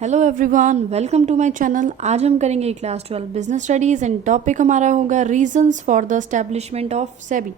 Hello everyone, welcome to my channel. आज हम करेंगे class 12 business studies and topic हमारा होगा reasons for the establishment of SEBI,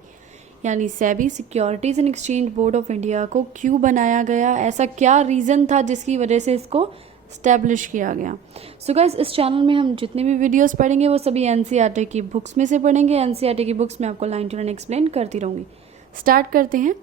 यानी SEBI securities and exchange board of India को क्यों बनाया गया, ऐसा क्या रीज़न था जिसकी वजह से इसको स्टैब्लिश किया गया। सो गाइस, इस चैनल में हम जितने भी वीडियोस पढ़ेंगे वो सभी एनसीईआरटी की बुक्स में से पढ़ेंगे। एनसीईआरटी की बुक्स में आपको लाइन टू लाइन एक्सप्लेन करती रहूँगी। स्टार्ट करते हैं,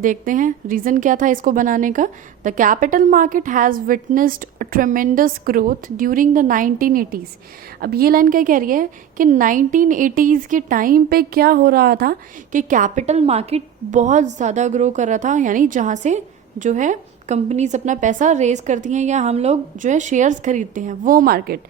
देखते हैं रीज़न क्या था इसको बनाने का। The capital market has witnessed ट्रेमेंडस growth during the 1980s। अब ये लाइन क्या कह रही है कि 1980s के टाइम पे क्या हो रहा था कि कैपिटल मार्केट बहुत ज़्यादा ग्रो कर रहा था, यानी जहाँ से जो है कंपनीज अपना पैसा रेज करती हैं या हम लोग जो है शेयर्स खरीदते हैं, वो मार्केट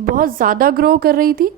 बहुत ज़्यादा ग्रो कर रही थी।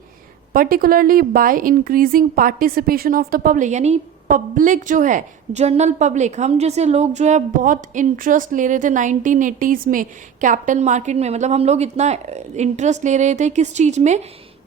Particularly by increasing participation of the public, यानी पब्लिक जो है, जनरल पब्लिक, हम जैसे लोग जो है बहुत इंटरेस्ट ले रहे थे 1980s में कैपिटल मार्केट में। मतलब हम लोग इतना इंटरेस्ट ले रहे थे किस चीज़ में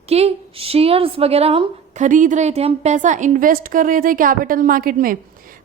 कि शेयर्स वगैरह हम खरीद रहे थे, हम पैसा इन्वेस्ट कर रहे थे कैपिटल मार्केट में।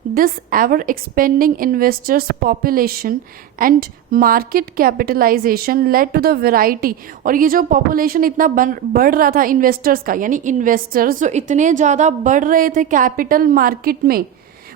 This ever expanding investors population and market capitalization led to the variety। और ये जो population इतना बढ़ रहा था इन्वेस्टर्स का, यानी इन्वेस्टर्स जो इतने ज़्यादा बढ़ रहे थे कैपिटल मार्केट में,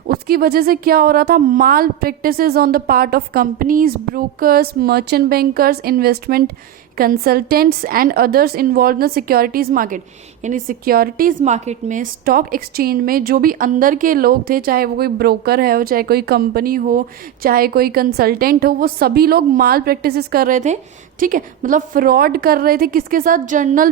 उसकी वजह से क्या हो रहा था, malpractices on the part of companies, brokers, merchant bankers, investment consultants and others involved in securities market. यानी सिक्योरिटीज़ मार्केट में, स्टॉक एक्सचेंज में जो भी अंदर के लोग थे, चाहे वो कोई ब्रोकर है हो, चाहे कोई कंपनी हो, चाहे कोई कंसल्टेंट हो, वो सभी लोग माल प्रैक्टिसेस कर रहे थे। ठीक है, मतलब फ्रॉड कर रहे थे किसके साथ, जनरल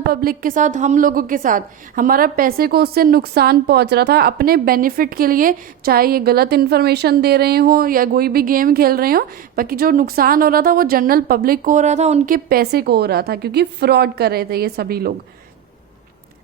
पब्लिक के साथ, हम लोगों के साथ। हमारा पैसे को उससे नुकसान पहुंच रहा था अपने बेनिफिट के लिए, चाहे ये गलत इन्फॉर्मेशन दे रहे हो या कोई भी गेम खेल रहे हो, बाकी जो नुकसान हो रहा था वो जनरल पब्लिक को हो रहा था, उनके पैसे को हो रहा था, क्योंकि फ्रॉड कर रहे थे ये सभी लोग।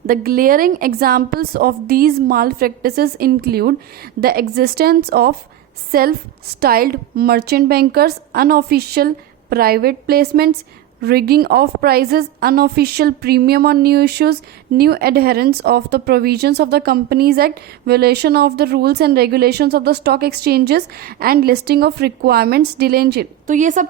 The glaring examples of these malpractices include the existence of self-styled merchant bankers, unofficial private placements, rigging of prices, unofficial premium on new issues, new adherence of the provisions of the Companies Act, violation of the rules and regulations of the stock exchanges and listing of requirements, delay in share। तो ये सब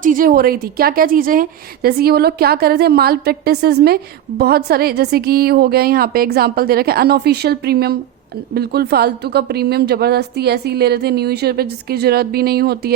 चीज़ें हो रही थी। क्या क्या चीज़ें हैं, जैसे कि वो लोग क्या कर रहे थे माल प्रैक्टिसेस में, बहुत सारे, जैसे कि हो गया यहाँ पे एग्जांपल दे रखे, अनऑफिशियल प्रीमियम, बिल्कुल फालतू का प्रीमियम ज़बरदस्ती ऐसे ही ले रहे थे न्यू इशू पे, जिसकी ज़रूरत भी नहीं होती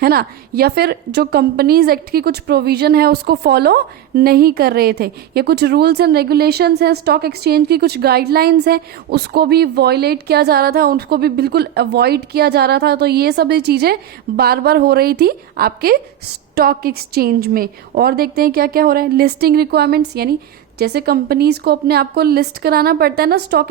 है ना। या फिर जो कंपनीज एक्ट की कुछ प्रोविजन है उसको फॉलो नहीं कर रहे थे, या कुछ रूल्स एंड रेगुलेशंस हैं, स्टॉक एक्सचेंज की कुछ गाइडलाइंस हैं, उसको भी वॉयलेट किया जा रहा था, उसको भी बिल्कुल अवॉइड किया जा रहा था। तो ये सब चीज़ें बार बार हो रही थी आपके स्टॉक एक्सचेंज में। और देखते हैं क्या क्या हो रहा है। लिस्टिंग रिक्वायरमेंट्स, यानी जैसे कंपनीज को अपने आप को लिस्ट कराना पड़ता है ना स्टॉक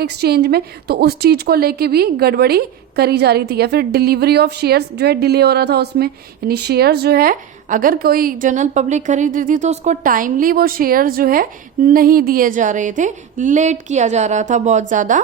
एक्सचेंज में, तो उस चीज़ को लेके भी गड़बड़ी करी जा रही थी। या फिर डिलीवरी ऑफ शेयर्स जो है डिले हो रहा था उसमें, यानी शेयर्स जो है अगर कोई जनरल पब्लिक खरीद रही थी तो उसको टाइमली वो शेयर्स जो है नहीं दिए जा रहे थे, लेट किया जा रहा था बहुत ज़्यादा।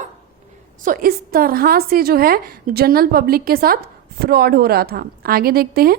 सो इस तरह से जो है जनरल पब्लिक के साथ फ्रॉड हो रहा था। आगे देखते हैं।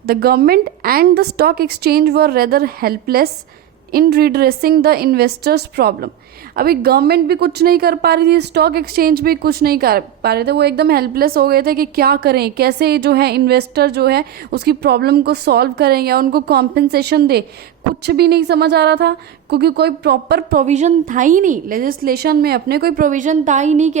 The government and the stock exchange were rather helpless in redressing the investors problem. अभी गवर्नमेंट भी कुछ नहीं कर पा रही थी, स्टॉक एक्सचेंज भी कुछ नहीं कर पा रहे थे, वो एकदम हेल्पलेस हो गए थे कि क्या करें, कैसे जो है इन्वेस्टर जो है उसकी प्रॉब्लम को सॉल्व करें या उनको कॉम्पेंसेशन दे, कुछ भी नहीं समझ आ रहा था, क्योंकि कोई प्रॉपर प्रोविजन था ही नहीं लेजिस्लेशन में, अपने कोई प्रोविजन था ही नहीं कि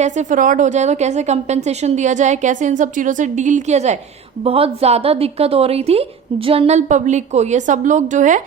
ऐसे फ्रॉड हो जाए तो कैसे कंपेंसेशन दिया जाए, कैसे इन सब चीज़ों से डील किया जाए। बहुत ज़्यादा दिक्कत हो रही थी जनरल पब्लिक को। ये सब लोग जो है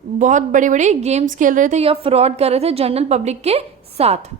बहुत बड़ी बड़ी गेम्स खेल रहे थे या फ्रॉड कर रहे थे जनरल पब्लिक के साथ।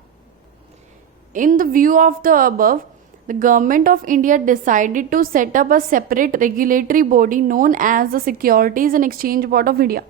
In the view of the above, the government of India decided to set up a separate regulatory body known as the securities and exchange board of India.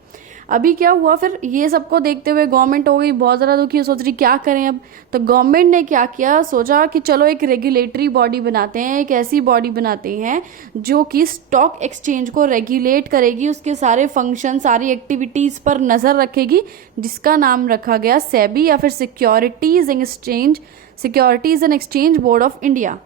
अभी क्या हुआ फिर, ये सबको देखते हुए गवर्नमेंट हो गई बहुत ज़्यादा दुखी, सोच रही क्या करें अब। तो गवर्नमेंट ने क्या किया, सोचा कि चलो एक रेगुलेटरी बॉडी बनाते हैं, एक ऐसी बॉडी बनाते हैं जो कि स्टॉक एक्सचेंज को रेगुलेट करेगी, उसके सारे फंक्शन, सारी एक्टिविटीज़ पर नज़र रखेगी, जिसका नाम रखा गया सेबी या फिर securities and exchange board of India.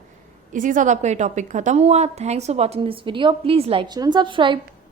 इसी के साथ आपका ये टॉपिक खत्म हुआ। Thanks for watching this video. Please like, share and subscribe.